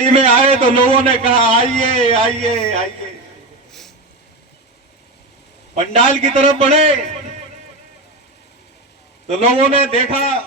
में आए तो लोगों ने कहा आइए आइए आइए। पंडाल की तरफ बढ़े तो लोगों ने देखा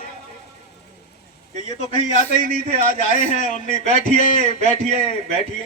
कि ये तो कहीं आते ही नहीं थे, आज आए हैं। उन्हें बैठिए बैठिए बैठिए,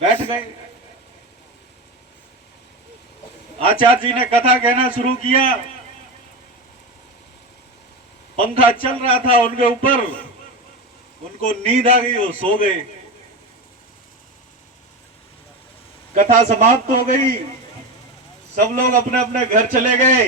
बैठ गए। आचार्य जी ने कथा कहना शुरू किया। पंखा चल रहा था उनके ऊपर, उनको नींद आ गई, वो सो गए। कथा समाप्त हो गई, सब लोग अपने अपने घर चले गए।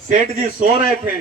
सेठ जी सो रहे थे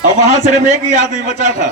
और वहां सिर्फ एक ही आदमी बचा था,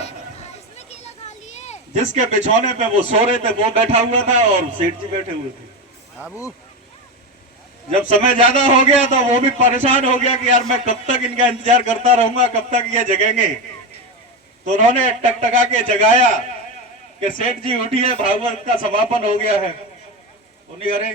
जिसके बिछौने पे वो सो रहे थे वो बैठा हुआ था और सेठ जी बैठे हुए थे। जब समय ज्यादा हो गया तो वो भी परेशान हो गया कि यार मैं कब तक इनका इंतजार करता रहूंगा, कब तक ये जगेंगे। तो उन्होंने टकटका के जगाया कि सेठ जी उठिए, भागवत का समापन हो गया है। उन्हें अरे,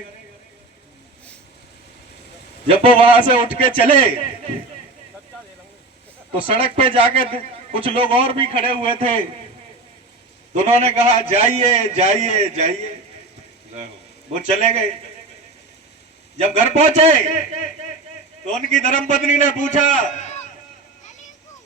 जब वो वहां से उठ के चले तो सड़क पे जाके कुछ लोग और भी खड़े हुए थे। तो उन्होंने कहा जाइए जाइए जाइए। वो चले गए। जब घर पहुंचे तो उनकी धर्मपत्नी ने पूछा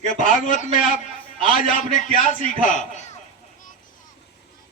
कि भागवत में आज आपने क्या सीखा।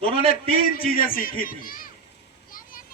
तो उन्होंने 3 चीजें सीखी थी।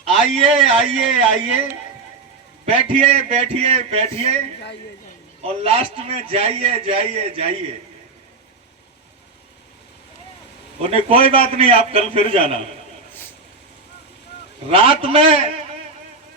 आइए आइए आइए, बैठिए बैठिए बैठिए, और लास्ट में जाइए जाइए जाइए। उन्हें कोई बात नहीं, आप कल फिर जाना। रात में,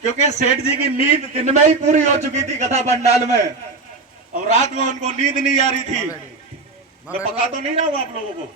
क्योंकि सेठ जी की नींद दिन में ही पूरी हो चुकी थी कथा पंडाल में, और रात में उनको नींद नहीं आ रही थी। मैं पका तो नहीं रहा हूं आप लोगों को,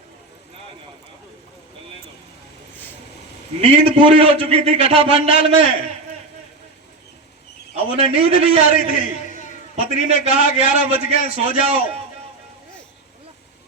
नींद पूरी हो चुकी थी कथा पंडाल में, अब उन्हें नींद नहीं आ रही थी। पत्नी ने कहा 11 बज गए, सो जाओ।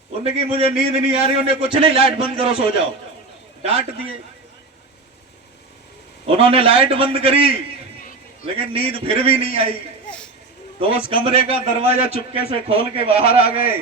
उन्होंने की मुझे नींद नहीं आ रही। उन्हें कुछ नहीं, लाइट बंद करो, सो जाओ। डांट दिए। उन्होंने लाइट बंद करी, लेकिन नींद फिर भी नहीं आई। तो उस कमरे का दरवाजा चुपके से खोल के बाहर आ गए।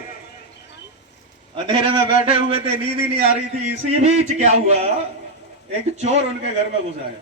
अंधेरे में बैठे हुए थे, नींद ही नहीं आ रही थी। इसी बीच क्या हुआ, एक चोर उनके घर में घुस आया।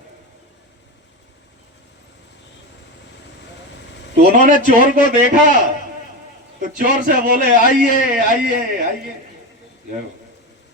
तो उन्होंने चोर को देखा तो चोर से बोले आइए आइए आइए।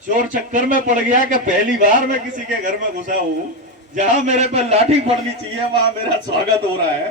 चोर चक्कर में पड़ गया कि पहली बार मैं किसी के घर में घुसा हूं, जहां मेरे पे लाठी पड़नी चाहिए वहां मेरा स्वागत हो रहा है।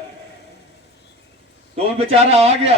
तो वो बेचारा आ गया।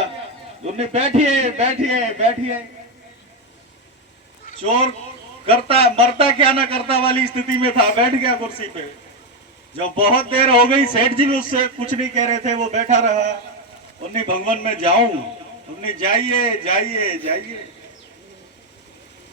उन्हें बैठिए बैठिए बैठिए। चोर करता मरता क्या ना करता वाली स्थिति में था, बैठ गया कुर्सी पे। जब बहुत देर हो गई, सेठ जी भी उससे कुछ नहीं कह रहे थे, वो बैठा रहा। उन्हें भगवान में जाऊं, उन्हें जाइए जाइए जाइए।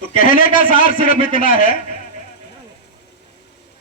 तो कहने का सार सिर्फ इतना है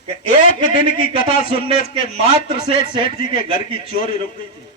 कि एक दिन की कथा सुनने के मात्र से सेठ जी के घर की चोरी रुक गई थी।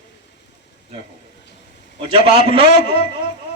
और जब आप लोग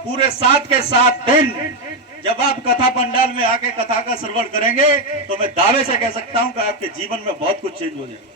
पूरे 7 के 7 दिन जब आप कथा पंडाल में आके कथा का श्रवण करेंगे, तो मैं दावे से कह सकता हूं कि आपके जीवन में बहुत कुछ चेंज हो जाएगा।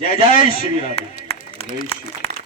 जय जय श्री राधे। जय श्री।